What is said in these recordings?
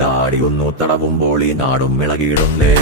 താടിയൊന്നു തടവുമ്പോൾ ഈ നാടും ഇളകിയിടുന്നേ.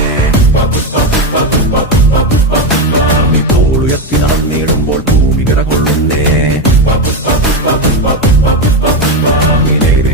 തോൾ ഉയർത്തി നടന്നിടുമ്പോൾ ഭൂമി വിറകൊള്ളുന്നേ.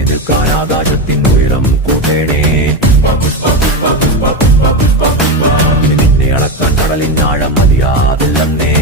നിൽക്കാൻ ആകാശത്തിൻ ഉയരം കൂട്ടേണേ. നിന്നെ അളക്കാൻ കടലിനാഴം മതിയാതില്ലെന്നേ.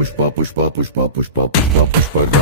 Pushpa, pushpa, pushpa, pushpa, pushpa, pushpa.